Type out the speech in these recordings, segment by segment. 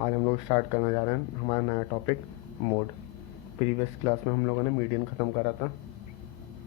आज हम लोग स्टार्ट करने जा रहे हैं हमारा नया टॉपिक मोड। प्रीवियस क्लास में हम लोगों ने मीडियन ख़त्म करा था,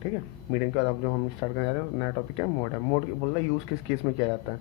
ठीक है। मीडियन के बाद अब जो हम स्टार्ट करने जा रहे हैं नया टॉपिक है मोड। है मोड बोल रहा है यूज़ किस केस में किया जाता है।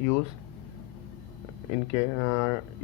यूज़ इनके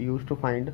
यूज़ टू फाइंड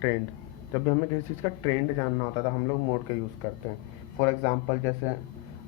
ट्रेंड। जब भी हमें किसी चीज़ का ट्रेंड जानना होता था हम लोग मोड का यूज़ करते हैं। फॉर एग्जांपल जैसे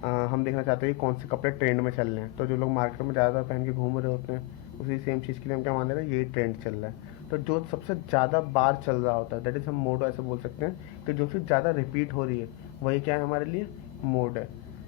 हम देखना चाहते हैं कि कौन से कपड़े ट्रेंड में चल रहे हैं, तो जो लोग मार्केट में ज़्यादातर पहन के घूम रहे होते हैं उसी सेम चीज़ के लिए हम क्या मान लेते हैं यही ट्रेंड चल रहा है। तो जो सबसे ज़्यादा बार चल रहा होता है दैट इज़ हम मोड ऐसे बोल सकते हैं कि जो चीज़ ज़्यादा रिपीट हो रही है वही क्या है हमारे लिए मोड है।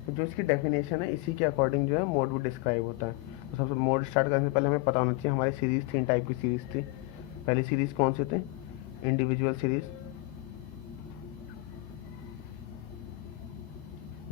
तो जो इसकी डेफिनेशन है इसी के अकॉर्डिंग जो है मोड भी डिस्क्राइब होता है। तो सबसे मोड स्टार्ट करने से पहले हमें पता होना चाहिए हमारी सीरीज़ 3 टाइप की सीरीज़ थी। पहली सीरीज़ कौन सी थी, इंडिविजुअल सीरीज़।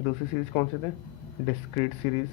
दूसरी सीरीज़ कौन सी थी, डिस्क्रीट सीरीज़।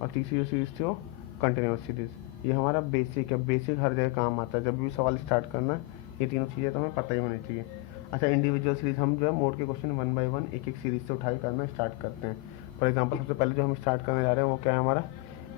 और तीसरी जो सीरीज़ थी वो कंटिन्यूस सीरीज़। ये हमारा बेसिक है, बेसिक हर जगह काम आता है। जब भी सवाल स्टार्ट करना है ये तीनों चीज़ें तो हमें पता ही होनी चाहिए। अच्छा, इंडिविजुअल सीरीज़ हम जो है मोड के क्वेश्चन 1 बाय 1 एक एक सीरीज़ से उठा के करना स्टार्ट करते हैं। फॉर एग्जांपल सबसे पहले जो हम स्टार्ट करने जा रहे हैं वो क्या है हमारा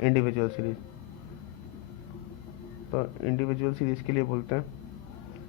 इंडिविजुअल सीरीज़। तो इंडिविजुअल सीरीज़ के लिए बोलते हैं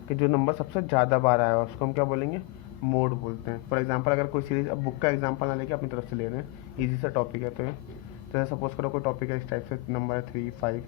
कि जो नंबर सबसे ज़्यादा बार आया है उसको हम क्या बोलेंगे, मोड बोलते हैं। फॉर एग्जांपल अगर कोई सीरीज़, अब बुक का एग्जांपल ना लेके अपनी तरफ से ले रहे हैं, इजी सा टॉपिक है। तो ये जैसे सपोज करो कोई टॉपिक है इस टाइप से, नंबर है 3 5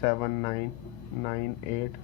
7 9 9 8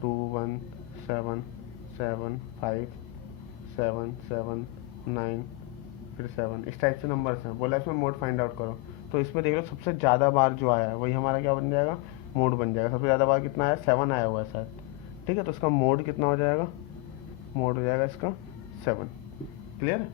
2 1 7 7 5 7 7 9 फिर 7, इस टाइप से नंबर्स हैं। बोला इसमें मोड फाइंड आउट करो, तो इसमें देख लो सबसे ज़्यादा बार जो आया है वही हमारा क्या बन जाएगा, मोड बन जाएगा। सबसे ज़्यादा बार कितना आया, 7 आया हुआ है शायद, ठीक है। तो इसका मोड कितना हो जाएगा, मोड हो जाएगा इसका 7। क्लियर है।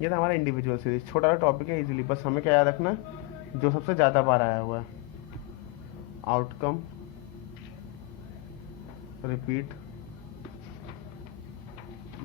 ये था हमारा इंडिविजुअल सीरीज, छोटा सा टॉपिक है इजीली, बस हमें क्या याद रखना है जो सबसे ज़्यादा बार आया हुआ है। आउटकम रिपीट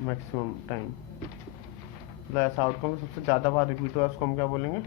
मैक्सिमम टाइम, मतलब ऐसा आउटकम सबसे ज़्यादा बार रिपीट हुआ है उसको हम क्या बोलेंगे,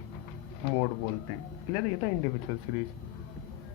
मोड बोलते हैं। क्लियर है। ये था इंडिविजुअल सीरीज।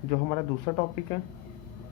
जो हमारा दूसरा टॉपिक है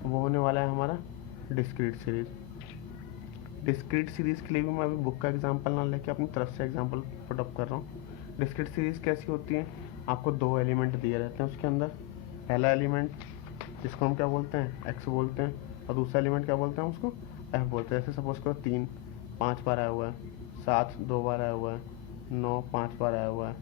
वो होने वाला है हमारा डिस्क्रीट सीरीज। डिस्क्रीट सीरीज़ के लिए भी मैं अभी बुक का एग्जांपल ना लेके अपनी तरफ से एग्जांपल पुटअप कर रहा हूँ। डिस्क्रीट सीरीज़ कैसी होती है, आपको 2 एलिमेंट दिए रहते हैं उसके अंदर। पहला एलिमेंट जिसको हम क्या बोलते हैं, एक्स बोलते हैं, और दूसरा एलिमेंट क्या बोलते हैं उसको, एफ बोलते हैं। जैसे सपोज करो 3 5 बार आया हुआ है, 7 2 बार आया हुआ है, 9 5 बार आया हुआ है,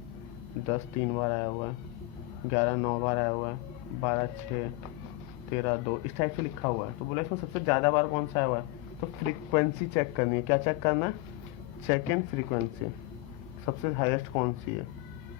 10 3 बार आया हुआ है, 11 9 बार आया हुआ है, 12 6 13 2, इस टाइप से लिखा हुआ है। तो बोला इसमें सबसे ज़्यादा बार कौन सा आया हुआ है, तो फ्रीक्वेंसी चेक करनी है। क्या चेक करना है, चेक इन फ्रीक्वेंसी, सबसे हाईएस्ट कौन सी है।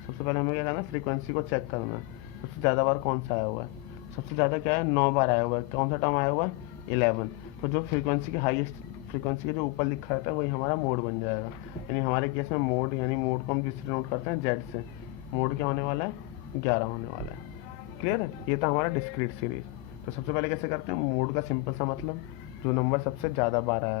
सबसे पहले हमें क्या करना है, फ्रीक्वेंसी को चेक करना है, सबसे ज़्यादा बार कौन सा आया हुआ है। सबसे ज़्यादा क्या है, 9 बार आया हुआ है। कौन सा टर्म आया हुआ है, 11। तो जो फ्रीक्वेंसी की हाईएस्ट फ्रीक्वेंसी के जो ऊपर लिखा रहता है वही हमारा मोड बन जाएगा। यानी हमारे केस में मोड, यानी मोड को हम जिससे नोट करते हैं जेड से, मोड क्या होने वाला है, 11 होने वाला है। क्लियर है। ये था हमारा डिस्क्रीट सीरीज। तो सबसे पहले कैसे करते हैं, मोड का सिंपल सा मतलब जो नंबर सबसे ज़्यादा बार आया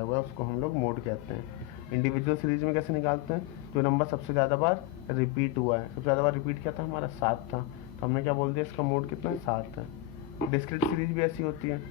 हुआ है उसको हम लोग मोड कहते हैं। इंडिविजुअल सीरीज में कैसे निकालते हैं, जो नंबर सबसे ज़्यादा बार रिपीट हुआ है। सबसे ज़्यादा बार रिपीट क्या था हमारा, 7 था, तो हमने क्या बोल दिया इसका मोड कितना है, 7 है। डिस्क्रीट सीरीज भी ऐसी होती है।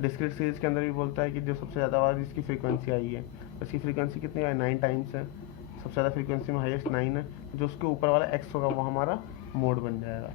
डिस्क्रीट सीरीज के अंदर भी बोलता है कि जो सबसे ज़्यादा बार इसकी फ्रीक्वेंसी आई है, इसकी फ्रीक्वेंसी कितनी है, 9 टाइम्स है। सबसे ज़्यादा फ्रीक्वेंसी में हाईएस्ट 9 है, जो उसके ऊपर वाला एक्स होगा वो हमारा मोड बन जाएगा।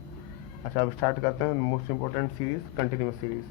अच्छा, अब स्टार्ट करते हैं most important series, continuous series.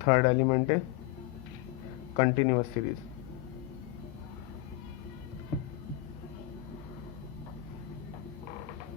Third element है कंटिन्यूस सीरीज।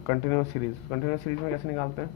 कंटिन्यूस सीरीज में कैसे निकालते हैं,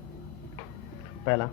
पहला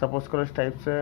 सपोज करो इस टाइप से,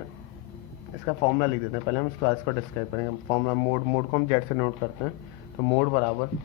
इसका फॉर्मूला लिख देते हैं। पहले हम इस क्लास को डिस्क्राइब करेंगे। फॉर्मूला मोड को हम जेड से नोट करते हैं। तो मोड बराबर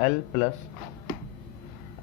L plus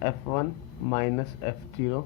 F1 minus F0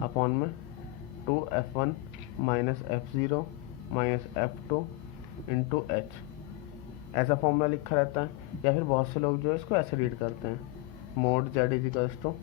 upon में 2F1 minus F0 minus F2 into H, ऐसा फॉर्मूला लिखा रहता है। या फिर बहुत से लोग जो है इसको ऐसे रीड करते हैं, mode Z is equals to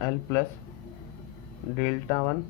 L plus delta 1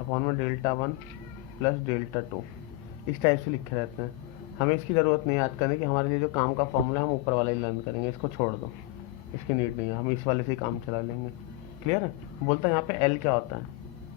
upon में डेल्टा 1 प्लस डेल्टा 2, इस टाइप से लिखे रहते हैं। हमें इसकी ज़रूरत नहीं याद करने की, हमारे लिए जो काम का फॉर्मूला है हम ऊपर वाला ही लर्न करेंगे, इसको छोड़ दो, इसकी नीड नहीं है, हम इस वाले से ही काम चला लेंगे। क्लियर है। बोलता है यहाँ पे एल क्या होता है,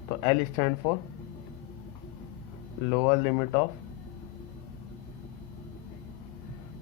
तो L stand for lower limit of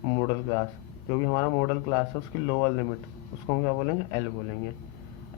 model class. जो भी हमारा मॉडल क्लास है उसकी लोअर लिमिट, उसको हम क्या बोलेंगे, एल बोलेंगे।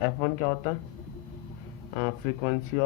F1 क्या होता है, frequency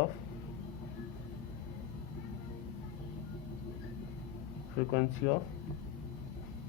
of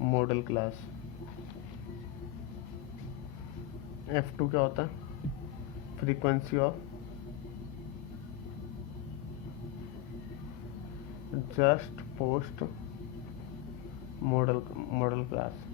model class. F2 क्या होता है, frequency of just post model class.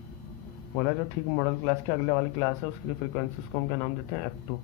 बोला जो ठीक मॉडल क्लास के अगले वाली क्लास है उसकी जो फ्रीक्वेंसी, उसको हम क्या नाम देते हैं, F2।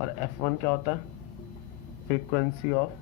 और F1 क्या होता है, frequency of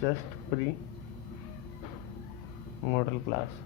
just pre model class.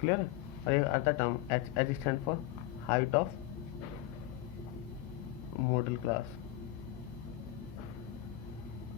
Clear है। और एक आता term H stand for height of model class.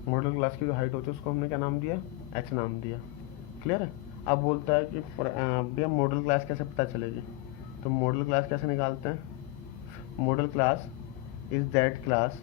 Model class की जो हाइट होती है उसको हमने क्या नाम दिया, एच नाम दिया। क्लियर है। अब बोलता है कि भैया मॉडल क्लास कैसे पता चलेगी, तो मॉडल क्लास कैसे निकालते हैं, model class is that class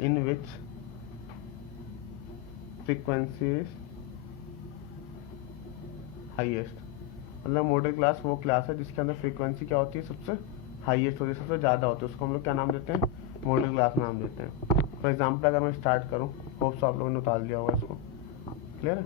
in which frequency is highest. मतलब मॉडल क्लास वो क्लास है जिसके अंदर फ्रीक्वेंसी क्या होती है, सबसे हाईएस्ट होती है, सबसे ज़्यादा होती है, उसको हम लोग क्या नाम देते हैं, मॉडल क्लास नाम देते हैं। फॉर एग्जाम्पल अगर मैं स्टार्ट करूँ, होप्स आप लोगों ने उतार लिया होगा इसको। क्लियर है।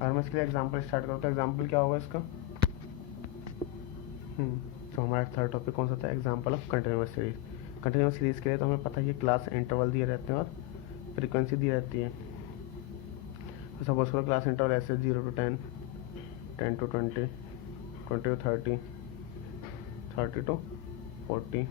अगर मैं इसके लिए एग्जाम्पल स्टार्ट करूँ तो एग्जाम्पल क्या होगा इसका, तो हमारा थर्ड टॉपिक कौन सा था, example of continuous series. Continuous series के लिए तो हमें पता है कि क्लास इंटरवल दिए रहते हैं और फ्रीक्वेंसी दी रहती है। तो सपोज करो क्लास इंटरवल ऐसे 0 to 10, 10 to 20, 20 to 30, 30 to 40,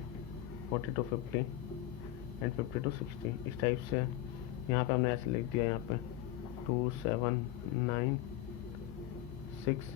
40 to 50 and 50 to 60। इस टाइप से यहाँ पे हमने ऐसे लिख दिया, यहाँ पे 2 7 9 6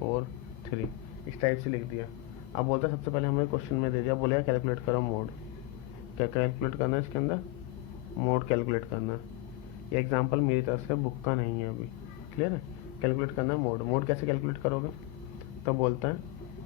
4 3 इस टाइप से लिख दिया। अब बोलता है सबसे पहले हमें क्वेश्चन में दे दिया, बोलेगा कैलकुलेट करो मोड। क्या कैलकुलेट करना है इसके अंदर, मोड कैलकुलेट करना है। ये एग्जांपल मेरी तरफ से बुक का नहीं है अभी। क्लियर है। कैलकुलेट करना है मोड। मोड कैसे कैलकुलेट करोगे, तो बोलता है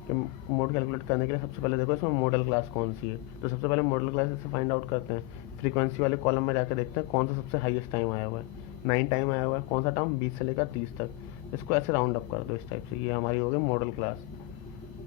कि मोड कैलकुलेट करने के लिए सबसे पहले देखो इसमें मॉडल क्लास कौन सी है। तो सबसे पहले मॉडल क्लास ऐसे फाइंड आउट करते हैं, फ्रीक्वेंसी वाले कॉलम में जाकर देखते हैं कौन सा सबसे हाईएस्ट टाइम आया हुआ है। 9 टाइम आया हुआ है, कौन सा टाइम, 20 से लेकर 30 तक। इसको ऐसे राउंड अप कर दो इस टाइप से। ये हमारी हो गई मॉडल क्लास।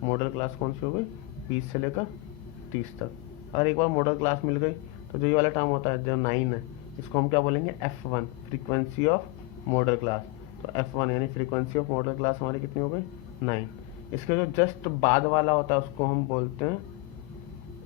मॉडल क्लास कौन सी हो गई, 20 से लेकर 30 तक। अगर एक बार मॉडल क्लास मिल गई तो जो ये वाला टर्म होता है जो 9 है, इसको हम क्या बोलेंगे, F1, frequency of model class. तो F1 यानी फ्रीक्वेंसी ऑफ मॉडल क्लास हमारी कितनी हो गई, 9। इसके जो जस्ट बाद वाला होता है उसको हम बोलते हैं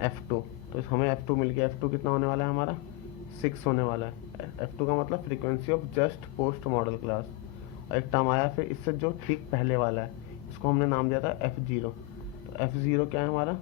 F2। तो हमें F2 मिल गया। F2 कितना होने वाला है हमारा, 6 होने वाला है। F2 का मतलब frequency of just post model class. और एक टर्म आया फिर इससे जो ठीक पहले वाला है, इसको हमने नाम दिया था F0। तो F0 क्या है हमारा,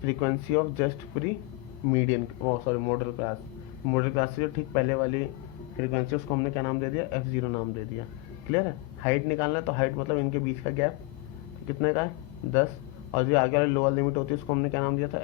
frequency of just pre median, model class. Model class से जो ठीक पहले वाली फ्रीक्वेंसी, उसको हमने क्या नाम दे दिया, F0 नाम दे दिया। क्लियर है। हाइट निकालना है तो हाइट मतलब इनके बीच का गैप, तो कितने का है, 10। और जो आगे वाली लोअर लिमिट होती है उसको हमने क्या नाम दिया था,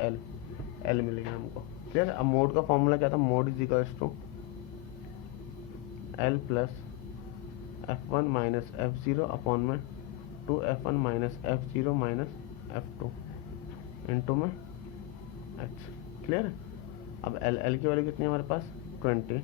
एल मिल गया हमको। क्लियर है। अब मोड का फॉर्मूला क्या था, mode is equals to L plus F1 minus F0 upon में 2F1 minus F0 minus F2 into में एच। क्लियर है। अब एल की वैल्यू कितनी है हमारे पास, 20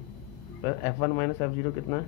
प्लस F1 माइनस F0 कितना है,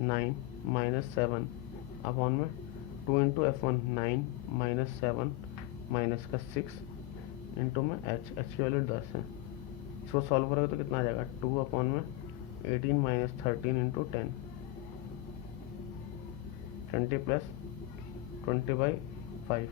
9 माइनस 7 अपॉन में 2 इंटू F1, 9 माइनस 7 माइनस का 6 इंटू में एच की वैल्यू 10 है। इसको सॉल्व करोगे तो कितना आ जाएगा, 2 अपॉन में 18 माइनस 13 इंटू 10, 20 प्लस 20/5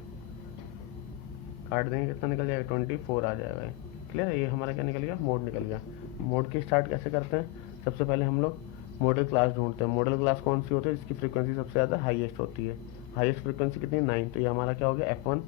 काट देंगे कितना निकल जाएगा, 24 आ जाएगा। क्लियर है। ये हमारा क्या निकल गया, मोड निकल गया। मोड की स्टार्ट कैसे करते हैं, सबसे पहले हम लोग मॉडल क्लास ढूंढते हैं। मॉडल क्लास कौन सी होती है, जिसकी फ्रीक्वेंसी सबसे ज़्यादा हाईएस्ट होती है। हाईएस्ट फ्रीक्वेंसी कितनी, 9। तो ये हमारा क्या हो गया, F1।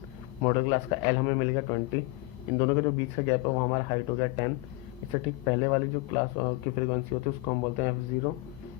मॉडल क्लास का एल हमें मिल गया 20। इन दोनों का जो बीच का गैप है वो हमारा हाइट हो गया 10। इससे ठीक पहले वाली जो क्लास की फ्रीक्वेंसी होती है उसको हम बोलते हैं F0।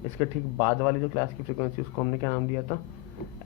इसके ठीक बाद वाली जो क्लास की फ्रीक्वेंसी उसको हमने क्या नाम दिया था,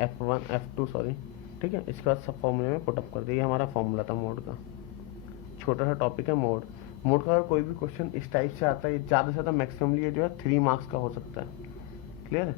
F2 सॉरी। ठीक है। इसके बाद सब फॉर्मूले में पुटअप कर दिया। ये हमारा फॉर्मूला था मोड का। छोटा सा टॉपिक है मोड। मोड का अगर कोई भी क्वेश्चन इस टाइप से आता है, ज़्यादा से ज़्यादा मैक्सिममली ये जो है 3 मार्क्स का हो सकता है। क्लियर है।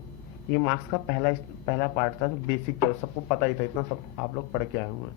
ये मार्क्स का पहला पार्ट था जो बेसिक था, सबको पता ही था, इतना सब आप लोग पढ़ के आए हुए हैं।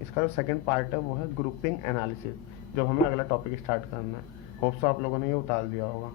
इसका जो सेकंड पार्ट है वो है ग्रुपिंग एनालिसिस, जब हमें अगला टॉपिक स्टार्ट करना है। होप्स आप लोगों ने ये उतार दिया होगा।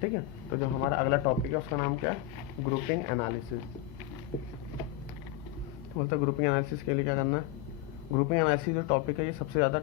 ठीक है। तो जो हमारा अगला टॉपिक है उसका नाम क्या है, ग्रुपिंग एनालिसिस। तो बोलता है ग्रुपिंग एनालिसिस के लिए क्या करना है। ग्रुपिंग एनालिसिस जो टॉपिक है ये सबसे ज़्यादा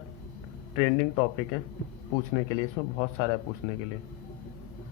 ट्रेंडिंग टॉपिक है पूछने के लिए, इसमें बहुत सारा है पूछने के लिए।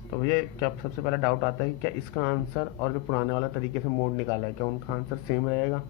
तो भैया क्या सबसे पहला डाउट आता है कि क्या इसका आंसर और जो पुराने वाला तरीके से मोड निकाला है क्या उनका आंसर सेम रहेगा।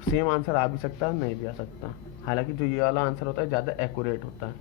सेम आंसर आ भी सकता है, नहीं भी आ सकता। हालांकि जो ये वाला आंसर होता है ज़्यादा एक्यूरेट होता है।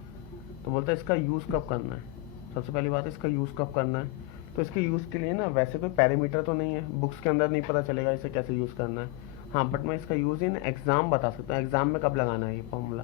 तो बोलता है इसका यूज़ कब करना है। सबसे पहली बात है इसका यूज़ कब करना है। तो इसके यूज़ के लिए ना वैसे कोई पैरामीटर तो नहीं है, बुक्स के अंदर नहीं पता चलेगा इसे कैसे यूज़ करना है। हाँ बट मैं इसका यूज़ इन एग्ज़ाम बता सकता हूँ, एग्ज़ाम में कब लगाना है ये फॉर्मूला।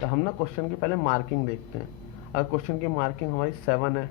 तो हम ना क्वेश्चन की पहले मार्किंग देखते हैं। अगर क्वेश्चन की मार्किंग हमारी 7 है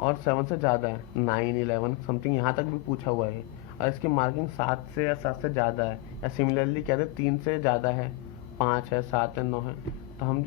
और 7 से ज़्यादा है, 9, 11 समथिंग यहाँ तक भी पूछा हुआ है, और इसकी मार्किंग 7 से या 7 से ज़्यादा है, या सिमिलरली कहते हैं 3 से ज़्यादा है, 5 है, 7 है, 9 है, तो हम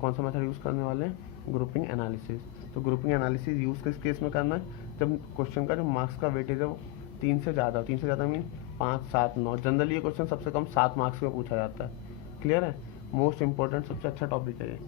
कौन सा मेथड यूज़ करने वाले हैं, ग्रुपिंग एनालिसिस। तो ग्रुपिंग एनालिसिस यूज़ किस केस में करना है, जब क्वेश्चन का जो मार्क्स का वेटेज है वो 3 से ज़्यादा, 3 से ज़्यादा मीन 5, 7, 9। जनरली ये क्वेश्चन सबसे कम 7 मार्क्स में पूछा जाता है। क्लियर है। मोस्ट इंपॉर्टेंट सबसे अच्छा टॉपिक है ये।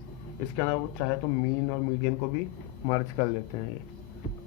इसके अलावा वो चाहे तो मीन और मीडियन को भी मर्ज कर लेते हैं ये।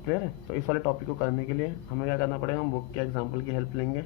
क्लियर है। तो इस वाले टॉपिक को करने के लिए हमें क्या करना पड़ेगा, हम बुक के एग्जांपल की हेल्प लेंगे।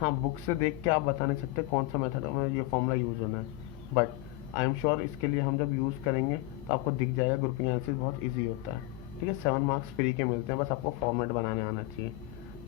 हाँ बुक से देख के आप बता नहीं सकते कौन सा मेथड में ये फॉर्मूला यूज़ होना है, बट आई एम श्योर इसके लिए हम जब यूज़ करेंगे तो आपको दिख जाएगा। ग्रुपिंग एनालिसिस बहुत ईजी होता है। ठीक है। 7 मार्क्स फ्री के मिलते हैं, बस आपको फॉर्मेट बनाने आना चाहिए।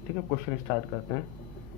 ठीक है। क्वेश्चन स्टार्ट करते हैं।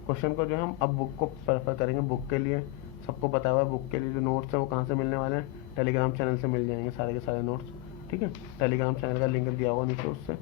क्वेश्चन को जो है हम अब बुक को प्रेफर करेंगे। बुक के लिए सबको पता हुआ है, बुक के लिए जो नोट्स हैं वो कहाँ से मिलने वाले हैं, टेलीग्राम चैनल से मिल जाएंगे सारे के सारे नोट्स। ठीक है। टेलीग्राम चैनल का लिंक दिया होगा नीचे,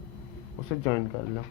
उससे ज्वाइन कर लो।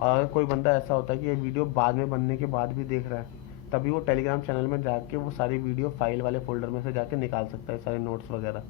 और अगर कोई बंदा ऐसा होता है कि ये वीडियो बाद में बनने के बाद भी देख रहा है, तभी वो टेलीग्राम चैनल में जाके वो सारी वीडियो फाइल वाले फोल्डर में से जाके निकाल सकता है सारे नोट्स वगैरह।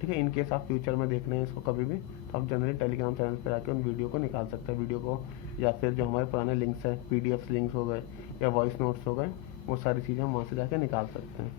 ठीक है। इन केस आप फ्यूचर में देख रहे हैं इसको कभी भी, तो आप जनरली टेलीग्राम चैनल पर जाके उन वीडियो को निकाल सकते हैं, वीडियो को, या फिर जो हमारे पुराने लिंक्स हैं, PDF लिंक्स हो गए या वॉइस नोट्स हो गए, वो सारी चीज़ें हम वहाँ से जाके निकाल सकते हैं।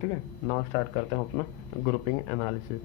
ठीक है। नाउ स्टार्ट करते हैं अपना ग्रुपिंग एनालिसिस।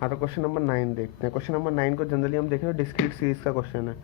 हाँ तो क्वेश्चन नंबर 9 देखते हैं। क्वेश्चन नंबर 9 को जनरली हम देख रहे हैं डिस्क्रीट सीरीज का क्वेश्चन है।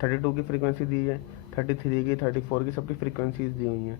32 की फ्रीक्वेंसी दी है, 33 की, 34 की, सबकी फ्रीक्वेंसीज दी हुई हैं।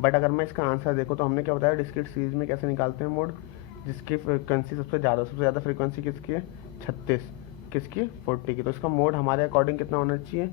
बट अगर मैं इसका आंसर देखो तो हमने क्या बताया डिस्क्रीट सीरीज में कैसे निकालते हैं मोड, जिसकी फ्रीक्वेंसी सबसे ज़्यादा फ्रीक्वेंसी किसकी है, 36, किसकी, 40 की। तो इसका मोड हमारे अकॉर्डिंग कितना होना चाहिए,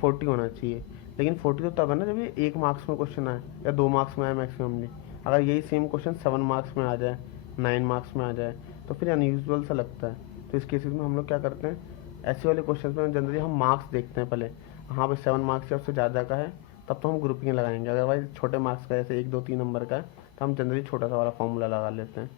40 होना चाहिए। लेकिन 40 तो तब है ना जब ये 1 मार्क्स में क्वेश्चन आए या 2 मार्क्स में आए मैक्सिममली। अगर यही सेम क्वेश्चन 7 मार्क्स में आ जाए, 9 मार्क्स में आ जाए, तो फिर अनयूजुअल सा लगता है। तो इस केसेस में हम लोग क्या करते हैं, ऐसे वाले क्वेश्चन में जनरली हम मार्क्स देखते हैं पहले। हाँ भाई 7 मार्क्स या उससे ज़्यादा का है तब तो हम ग्रुपिंग लगाएंगे। अदरवाइज छोटे मार्क्स का जैसे 1, 2, 3 नंबर का है तो हम जनरली छोटा सा वाला फॉर्मूला लगा लेते हैं।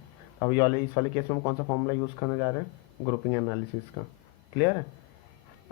अब ये वाले इस वाले केस में हम कौन सा फॉर्मूला यूज़ करने जा रहे हैं, ग्रुपिंग एनालिसिस का। क्लियर है।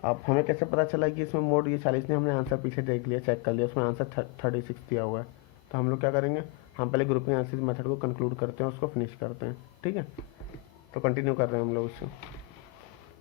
अब हमें कैसे पता चला कि इसमें मोड ये 40 नहीं, हमने आंसर पीछे देख लिया, चेक कर लिया, उसमें आंसर 36 दिया हुआ है। तो हम लोग क्या करेंगे, हम पहले ग्रुपिंग एनालिसिस मेथड को कंक्लूड करते हैं, उसको फिनिश करते हैं। ठीक है। तो कंटिन्यू कर रहे हैं हम लोग उससे।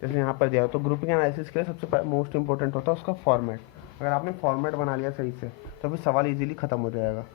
जैसे यहाँ पर दिया हो तो ग्रुपिंग एनालिसिस के लिए सबसे मोस्ट इंपॉर्टेंट होता है उसका फॉर्मेट। अगर आपने फॉर्मेट बना लिया सही से तो फिर सवाल इजीली ख़त्म हो जाएगा।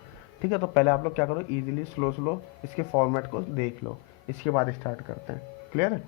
ठीक है। तो पहले आप लोग क्या करो, इजीली स्लो इसके फॉर्मेट को देख लो, इसके बाद स्टार्ट करते हैं। क्लियर है।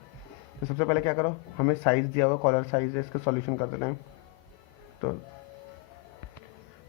तो सबसे पहले क्या करो, हमें साइज़ दिया हुआ, कॉलर साइज है, इसका सॉल्यूशन करते टाइम। तो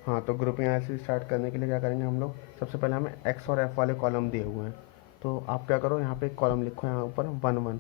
हाँ तो ग्रुपिंग एनालिसिस स्टार्ट करने के लिए क्या करेंगे हम लोग, सबसे पहले हमें एक्स और एफ वाले कॉलम दिए हुए हैं। तो आप क्या करो, यहाँ पे एक कॉलम लिखो, यहाँ ऊपर 1, 1।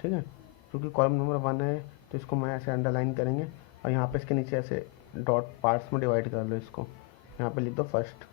ठीक है। क्योंकि कॉलम नंबर 1 है तो इसको मैं ऐसे अंडरलाइन करेंगे, और यहाँ पे इसके नीचे ऐसे डॉट पार्ट्स में डिवाइड कर लो इसको। यहाँ पे लिख दो फर्स्ट।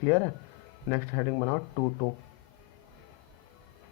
क्लियर है। नेक्स्ट हेडिंग बनाओ 2, 2।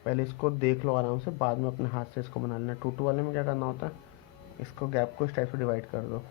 पहले इसको देख लो आराम से, बाद में अपने हाथ से इसको बना लेना। 2, 2 वाले में क्या करना होता है, इसको गैप को इस टाइप से डिवाइड कर दो,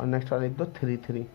और नेक्स्ट वाला लिख दो 3, 3।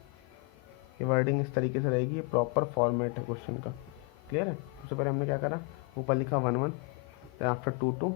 ये वर्डिंग इस तरीके से रहेगी, ये प्रॉपर फॉर्मेट है क्वेश्चन का। क्लियर है। सबसे पहले हमने क्या करा, ऊपर लिखा 1, 1, फिर आफ्टर 2, 2,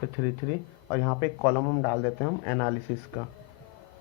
फिर 3, 3, और यहाँ पे एक कॉलम हम डाल देते हैं हम एनालिसिस का।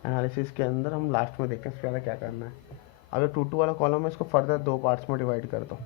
एनालिसिस के अंदर हम लास्ट में देखते हैं इसके बाद क्या करना है। अब ये 2, 2 वाला कॉलम है, इसको फर्दर 2 पार्ट्स में डिवाइड कर दो।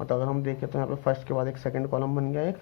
मतलब अगर हम देखें तो यहाँ पे फर्स्ट के बाद एक सेकंड कॉलम बन गया, एक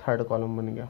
थर्ड कॉलम बन गया।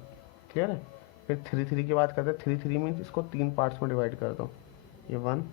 क्लियर है। फिर 3, 3 की बात करते हैं। 3, 3 मीन्स इसको 3 पार्ट्स में डिवाइड कर दो, ये 1,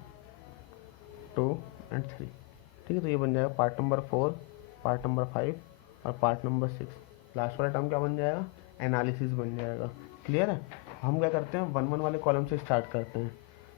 2 एंड 3। ठीक है। तो ये बन जाएगा पार्ट नंबर 4, पार्ट नंबर 5 और पार्ट नंबर 6। लास्ट वाला टर्म क्या बन जाएगा, एनालिसिस बन जाएगा। क्लियर है। हम क्या करते हैं, 1, 1 वाले कॉलम से स्टार्ट करते हैं।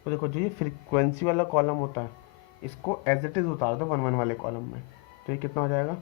तो देखो जो ये फ्रीक्वेंसी वाला कॉलम होता है इसको एज इट इज़ उतार दो 1, 1 वाले कॉलम में। तो ये कितना हो जाएगा,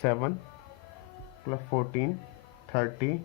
7 + 14, 30,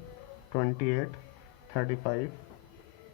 28, 35,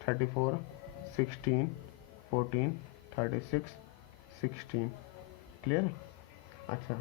34, 16, 14, 36, 16। क्लियर है। अच्छा,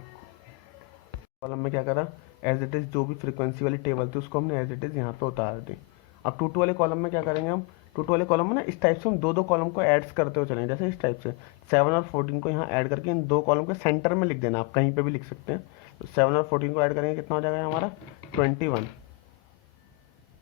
कॉलम में क्या करा, एज इट इज़ जो भी फ्रीक्वेंसी वाली टेबल थी उसको हमने एज इट इज़ यहाँ पे उतार दी। अब टू टू वाले कॉलम में क्या करेंगे हम, टू टू वाले कॉलम में ना इस टाइप से हम दो दो कॉलम को ऐड्स करते हुए चलेंगे, जैसे इस टाइप से 7 और 14 को यहाँ ऐड करके इन दो कॉलम के सेंटर में लिख देना, आप कहीं पे भी लिख सकते हैं। तो 7 और 14 को ऐड करेंगे, कितना हो जाएगा हमारा 21।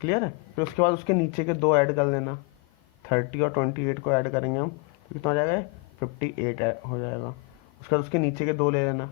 क्लियर है। फिर उसके बाद उसके नीचे के दो ऐड कर देना, 30 और 28 को ऐड करेंगे हम, तो कितना हो जाएगा 58 हो जाएगा। उसके बाद उसके नीचे के दो ले लेना,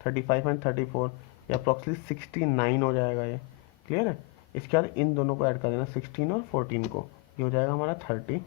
35 एंड 34, या अप्रॉक्सीमेटली 69 हो जाएगा ये। क्लियर है। इसके बाद इन दोनों को ऐड कर देना, 16 और 14 को, ये हो जाएगा हमारा 30,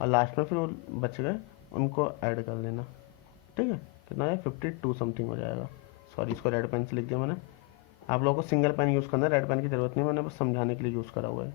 और लास्ट में फिर वो बच गए उनको ऐड कर देना। ठीक है, कितना है 52 समथिंग हो जाएगा। सॉरी, इसको रेड पेन से लिख दिया मैंने। आप लोगों को सिंगल पेन यूज़ करना है, रेड पेन की ज़रूरत नहीं, मैंने बस समझाने के लिए यूज़ करा हुआ है।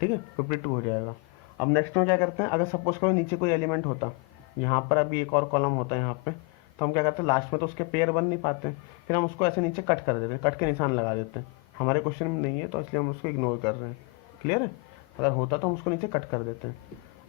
ठीक है, 52 हो जाएगा। अब नेक्स्ट में क्या करते हैं, अगर सपोज करो नीचे कोई एलिमेंट होता, यहाँ पर अभी एक और कॉलम होता है यहाँ पे, तो हम क्या करते हैं लास्ट में तो उसके पेयर बन नहीं पाते, फिर हम उसको ऐसे नीचे कट कर देते हैं, कट के निशान लगा देते हैं। हमारे क्वेश्चन में नहीं है तो इसलिए हम उसको इग्नोर कर रहे हैं। क्लियर है। अगर होता तो हम उसको नीचे कट कर देते हैं।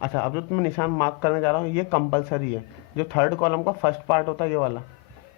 अच्छा, अब जो मैं निशान मार्क करने जा रहा हूँ ये कंपलसरी है। जो थर्ड कॉलम का फर्स्ट पार्ट होता है ये वाला,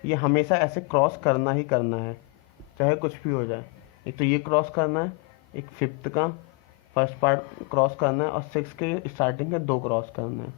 ये हमेशा ऐसे क्रॉस करना ही करना है, चाहे कुछ भी हो जाए। एक तो ये क्रॉस करना है, एक फिफ्थ का फर्स्ट पार्ट क्रॉस करना है, और सिक्स के स्टार्टिंग के दो क्रॉस करना है।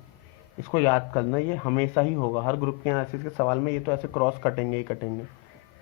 इसको याद करना, ये हमेशा ही होगा हर ग्रुप के एनालिसिस के सवाल में, ये तो ऐसे क्रॉस कटेंगे ही कटेंगे।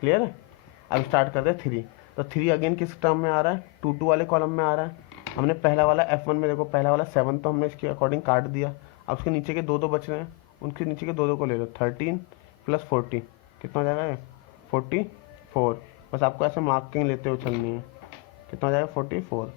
क्लियर है। अब स्टार्ट करते हैं 3। तो 3 अगेन किस टर्म में आ रहा है, 2 2 वाले कॉलम में आ रहा है। हमने पहला वाला F1 में देखो, पहला वाला 7 तो हमने इसके अकॉर्डिंग काट दिया। अब उसके नीचे के दो दो बच रहे हैं, उनके नीचे के दो दो को ले लो, 13 + 40 कितना हो जाएगा 44। बस आपको ऐसे मार्किंग लेते हुए चलनी है, कितना हो जाएगा 44।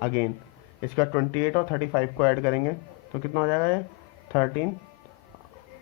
अगेन इसके बाद 28 और 35 को ऐड करेंगे तो कितना हो जाएगा ये 13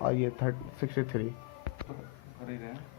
और ये 63।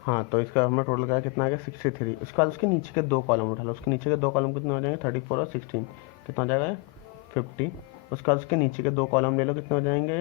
हाँ, तो इसका हमने टोटल करा कितना आ गया 63। उसके बाद उसके नीचे के दो कॉलम उठा लो, उसके नीचे के दो कॉलम कितने हो जाएंगे 34 और 16, कितना हो जाएगा 50। उसके बाद उसके नीचे के दो कॉलम ले लो, कितने हो जाएंगे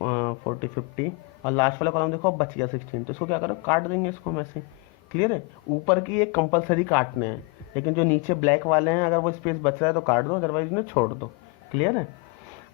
40 50, और लास्ट वाला कॉलम देखो अब बच गया 16, तो इसको क्या करो काट देंगे इसको हम ऐसे। क्लियर है। ऊपर की एक कंपलसरी काटने हैं, लेकिन जो नीचे ब्लैक वाले हैं अगर वो स्पेस बच रहा है तो काट दो, अदरवाइज उन्हें छोड़ दो। क्लियर है।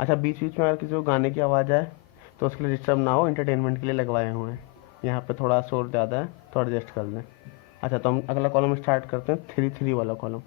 अच्छा, बीच बीच में अगर किसी को गाने की आवाज़ आए तो उसके लिए डिस्टर्ब ना हो, एंटरटेनमेंट के लिए लगवाए हुए हैं। यहाँ पे थोड़ा शोर ज़्यादा है तो एडजस्ट कर लें। अच्छा, तो हम अगला कॉलम स्टार्ट करते हैं 3 3 वाला कॉलम।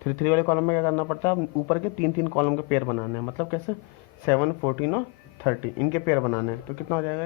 3 3 वाले कॉलम में क्या करना पड़ता है, ऊपर के 3 3 कॉलम के पेयर बनाने हैं। मतलब कैसे, 7 14 और 30 इनके पेयर बनाने हैं। तो कितना हो जाएगा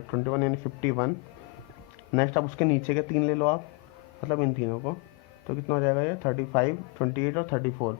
21 यानी 51। नेक्स्ट अब उसके नीचे के 3 ले लो आप, मतलब इन तीनों को, तो कितना हो जाएगा ये 35 28 और 34।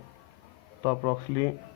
तो अप्रॉक्सीमेटली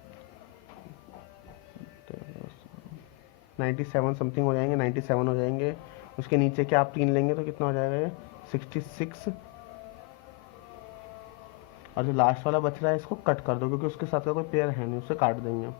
97 समथिंग हो जाएंगे, 97 हो जाएंगे। उसके नीचे के आप 3 लेंगे तो कितना हो जाएगा ये 66। और जो लास्ट वाला बच रहा है इसको कट कर दो, क्योंकि उसके साथ का कोई पेयर है नहीं, उसे काट देंगे हम।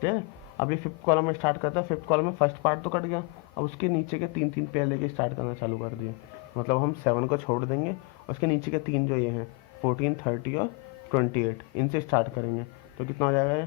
ठीक है। अब ये 5th कॉलम में स्टार्ट करता है। 5th कॉलम में फर्स्ट पार्ट तो कट गया, अब उसके नीचे के 3 3 पेयर लेके स्टार्ट करना चालू कर दिए। मतलब हम 7 को छोड़ देंगे, उसके नीचे के 3 जो ये हैं 14 30 और 28 इनसे स्टार्ट करेंगे। तो कितना हो जाएगा ये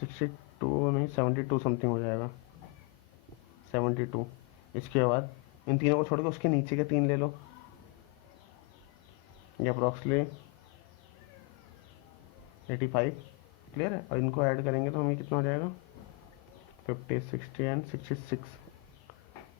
62 नहीं 72 समथिंग हो जाएगा, 72। इसके बाद इन तीनों को छोड़ के उसके नीचे के 3 ले लो, ये अप्रॉक्सीमेटली 85। क्लियर है। और इनको ऐड करेंगे तो हमें कितना हो जाएगा 50 60 एंड 66।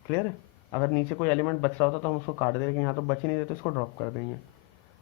क्लियर है। अगर नीचे कोई एलिमेंट बच रहा होता तो हम उसको काट दें, लेकिन यहाँ तो बच ही नहीं देते, इसको ड्रॉप कर देंगे।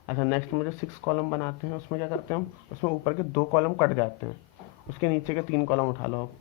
अच्छा, नेक्स्ट में जो 6 कॉलम बनाते हैं उसमें क्या करते हैं हम, उसमें ऊपर के 2 कॉलम कट जाते हैं, उसके नीचे के 3 कॉलम उठा लो आप।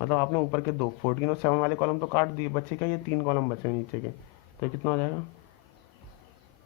मतलब आपने ऊपर के 2 14 और 7 वाले कॉलम तो काट दिए, बचे क्या ये 3 कॉलम बचे नीचे के, तो कितना हो जाएगा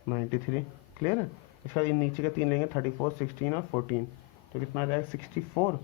93। क्लियर है। इसका इन नीचे के 3 लेंगे 34 16 और 14, तो कितना आ जाएगा 64।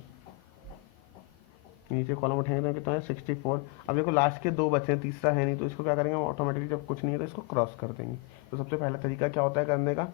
नीचे कॉलम उठाएंगे तो कितना है 64। अब देखो लास्ट के 2 बचे हैं, तीसरा है नहीं, तो इसको क्या करेंगे हम ऑटोमेटिकली, जब कुछ नहीं है तो इसको क्रॉस कर देंगे। तो सबसे पहला तरीका क्या होता है करने का,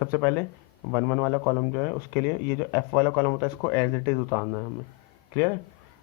सबसे पहले 1 1 वाला कॉलम जो है उसके लिए ये जो F वाला कॉलम होता है इसको एज इट इज उतारना है हमें। क्लियर है।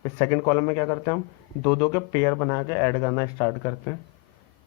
फिर सेकंड कॉलम में क्या करते हैं हम 2 2 के पेयर बना के ऐड करना स्टार्ट करते हैं।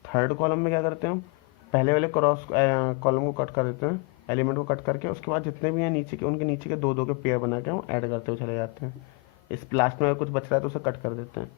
थर्ड कॉलम में क्या करते हैं हम पहले वाले क्रॉस कॉलम को कट कर देते हैं, एलिमेंट को कट करके, उसके बाद जितने भी हैं नीचे के उनके नीचे के 2 2 के पेयर बना के हम ऐड करते हुए चले जाते हैं। इस लास्ट में अगर कुछ बच रहा है तो उसे कट कर देते हैं।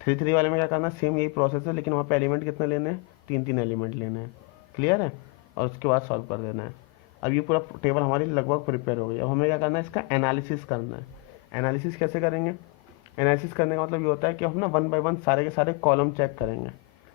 3 3 वाले में क्या करना है, सेम यही प्रोसेस है, लेकिन वहाँ पे एलिमेंट कितने लेने हैं 3 3 एलिमेंट लेने हैं। क्लियर है। और उसके बाद सॉल्व कर देना है। अब ये पूरा टेबल हमारी लगभग प्रिपेयर हो गई। अब हमें क्या करना है, इसका एनालिसिस करना है। एनालिसिस कैसे करेंगे, एनालिसिस करने का मतलब ये होता है कि हम ना 1 बाय 1 सारे के सारे कॉलम चेक करेंगे।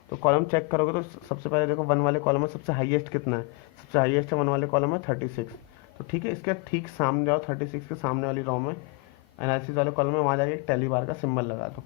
तो कॉलम चेक करोगे तो सबसे पहले देखो 1 वाले कॉलम में सबसे हाईएस्ट कितना है, सबसे हाईएस्ट है 1 वाले कॉलम में 36। तो ठीक है, इसके ठीक सामने जाओ, 36 के सामने वाली रो में एनालिसिस वाले कॉलम में वहाँ जाके एक टैली बार का सिंबल लगा दो।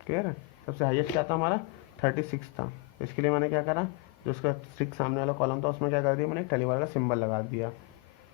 क्लियर है, सबसे हाईएस्ट क्या था हमारा 36 था। तो इसके लिए मैंने क्या करा, जो उसका ठीक सामने वाला कॉलम था उसमें क्या कर दिया, मैंने एक टैली बार का सिंबल लगा दिया।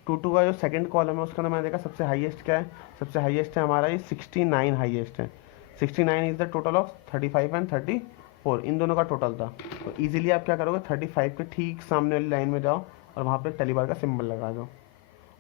2 का जो सेकंड कॉलम है उसके अंदर मैंने देखा सबसे हाईएस्ट क्या है, सबसे हाईएस्ट है हमारा ये 69 हाईएस्ट है। 69 is the total of 35 and 34, इन दोनों का टोटल था। तो इजीली आप क्या करोगे, 35 के ठीक सामने वाली लाइन में जाओ और वहाँ पे टैली बार का सिंबल लगा दो।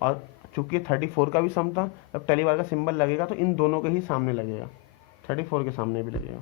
और चूंकि 34 का भी सम था, अब टैली बार का सिंबल लगेगा तो इन दोनों के ही सामने लगेगा, 34 के सामने भी लगेगा।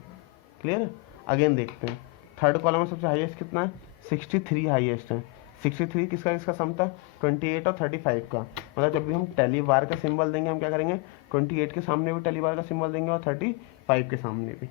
क्लियर है, अगेन देखते हैं। थर्ड कॉलम में सबसे हाईएस्ट कितना है, 63 हाईएस्ट है। 63 किसका सम था, 28 और 35 का। मतलब जब भी हम टैली बार का सिंबल देंगे हम क्या करेंगे, 28 के सामने भी टैली बार का सिंबल देंगे और 35 के सामने भी।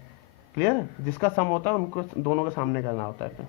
क्लियर है, जिसका सम होता है उनको दोनों के सामने करना होता है फिर।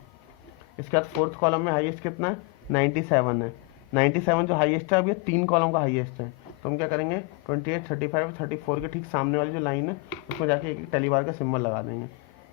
इसके बाद फोर्थ कॉलम में हाईएस्ट कितना है, 97 है। 97 जो हाईएस्ट है, अब ये 3 कॉलम का हाईएस्ट है। तो हम क्या करेंगे, 28, 35, 34 के ठीक सामने वाली जो लाइन है उसमें जाके एक टैली बार का सिंबल लगा देंगे।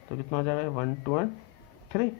तो कितना हो जाएगा, 1, 2 एंड 3।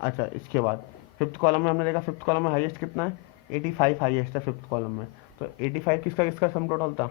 अच्छा, इसके बाद फिफ्थ कॉलम में हमने देखा, फिफ्थ कॉलम में हाईएस्ट कितना है, 85 हाईएस्ट है फिफ्थ कॉलम में। तो 85 किसका सम टोटल था,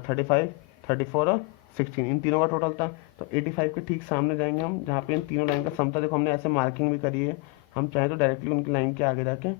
35, 34 और 16, इन तीनों का टोटल था। तो 85 के ठीक सामने जाएंगे हम, जहाँ पे इन तीनों लाइन का सम था। देखो हमने ऐसे मार्किंग भी करी है, हम चाहें तो डायरेक्टली उनकी लाइन के आगे जाके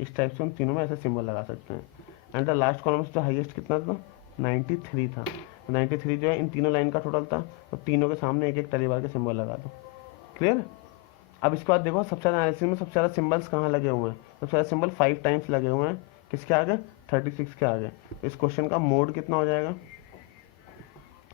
इस टाइप से उन तीनों में ऐसे सिंबल लगा सकते हैं। एंड द लास्ट कॉलम से जो हाईएस्ट कितना था, 93 था। तो 93 जो है इन तीनों लाइन का टोटल था। तो तीनों के सामने एक एक टैली बार के सिंबल लगा दो। क्लियर। अब इसके बाद देखो सबसे ज़्यादा एनालिसिस में सबसे ज़्यादा सिंबल्स कहाँ लगे हुए हैं, सबसे ज़्यादा सिंबल 5 टाइम्स लगे हुए हैं। किसके आगे, 36 के आगे। तो इस क्वेश्चन का मोड कितना हो जाएगा,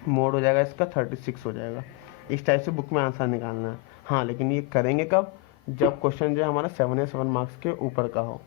मोड हो जाएगा इसका 36 हो जाएगा। इस टाइप से बुक में आंसर निकालना है। हाँ, लेकिन ये करेंगे कब, जब क्वेश्चन जो है हमारा 7 या 7 मार्क्स के ऊपर का हो।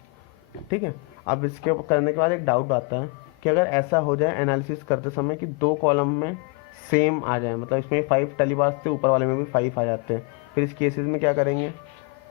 ठीक है। अब इसके करने के बाद एक डाउट आता है कि अगर ऐसा हो जाए एनालिसिस करते समय कि 2 कॉलम में सेम आ जाए, मतलब इसमें 5 टैली बार्स थे, ऊपर वाले में भी 5 आ जाते हैं, फिर इस केसेस में क्या करेंगे।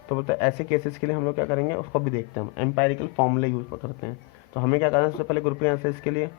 तो बोलते हैं ऐसे केसेस के लिए हम लोग क्या करेंगे, उसको भी देखते हैं। हम एम्पायरिकल फॉर्मूले यूज़ करते हैं। तो हमें क्या करना है, सबसे पहले ग्रुपिंग एनालिसिस के लिए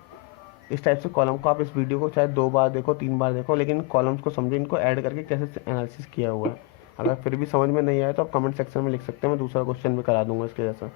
इस टाइप से कॉलम को, आप इस वीडियो को चाहे 2 बार देखो, 3 बार देखो, लेकिन कॉलम्स को समझो, इनको ऐड करके कैसे एनालिसिस किया हुआ है। अगर फिर भी समझ में नहीं आए तो आप कमेंट सेक्शन में लिख सकते हैं, मैं दूसरा क्वेश्चन भी करा दूंगा इसके जैसा।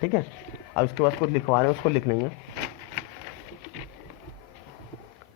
ठीक है। अब इसके बाद कुछ लिखवा रहे हैं, उसको लिख लेंगे।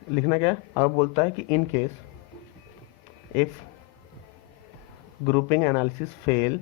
लिखना क्या है, अब बोलता है कि in case if grouping analysis fail,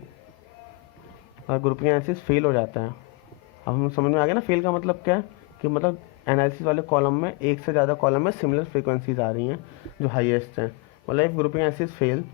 और ग्रुपिंग एनालिसिस फेल हो जाता है। अब हम समझ में आ गया ना, फेल का मतलब क्या है, कि मतलब एनालिसिस वाले कॉलम में एक से ज़्यादा कॉलम में सिमिलर फ्रीक्वेंसीज आ रही हैं जो हाईएस्ट हैं। मतलब if grouping analysis fail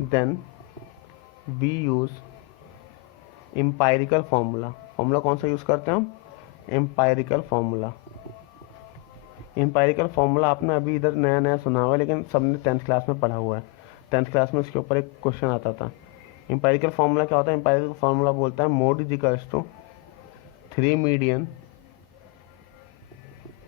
then we use empirical formula. Formula कौन सा यूज़ करते हैं हम, एम्पायरिकल फार्मूला। एम्पायरिकल फार्मूला आपने अभी इधर नया नया सुना हुआ है, लेकिन सबने 10th क्लास में पढ़ा हुआ है। 10th क्लास में इसके ऊपर एक क्वेश्चन आता था। एम्पायरिकल फार्मूला क्या होता है, एम्पायरिकल फार्मूला बोलता है mode is equals to 3 median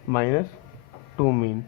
minus 2 mean.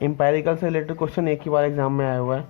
Empirical से रिलेटेड क्वेश्चन एक ही बार एग्जाम में आया हुआ है,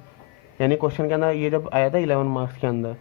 यानी क्वेश्चन के अंदर ये जब आया था 11 मार्क्स के अंदर,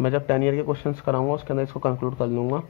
मैं जब 10 ईयर के क्वेश्चन कराऊंगा उसके अंदर इसको कंक्लूड कर लूँगा।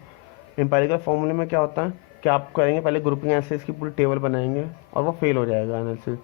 एम्पायरिकल फार्मूले में क्या होता है कि आप करेंगे पहले ग्रुपिंग एनालिसिस की पूरी टेबल बनाएंगे और वो फेल हो जाएगा एनालिसिस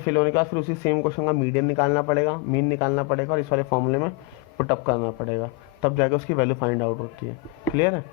फेल होने के बाद फिर उसी सेम क्वेश्चन का मीडियन निकालना पड़ेगा, मीन निकालना पड़ेगा और इस वाले फार्मूले में पुटअप करना पड़ेगा, तब जाके उसकी वैल्यू फाइंड आउट होती है। क्लियर है।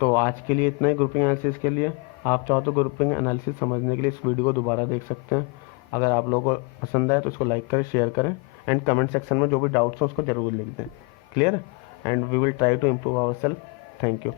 तो आज के लिए इतना ही ग्रुपिंग एनालिसिस के लिए। आप चाहो तो ग्रुपिंग एनालिसिस समझने के लिए इस वीडियो को दोबारा देख सकते हैं। अगर आप लोगों को पसंद आए तो इसको लाइक करें, शेयर करें एंड कमेंट सेक्शन में जो भी डाउट्स हैं उसको जरूर लिख दें। Clear. And we will try to improve our self. Thank you.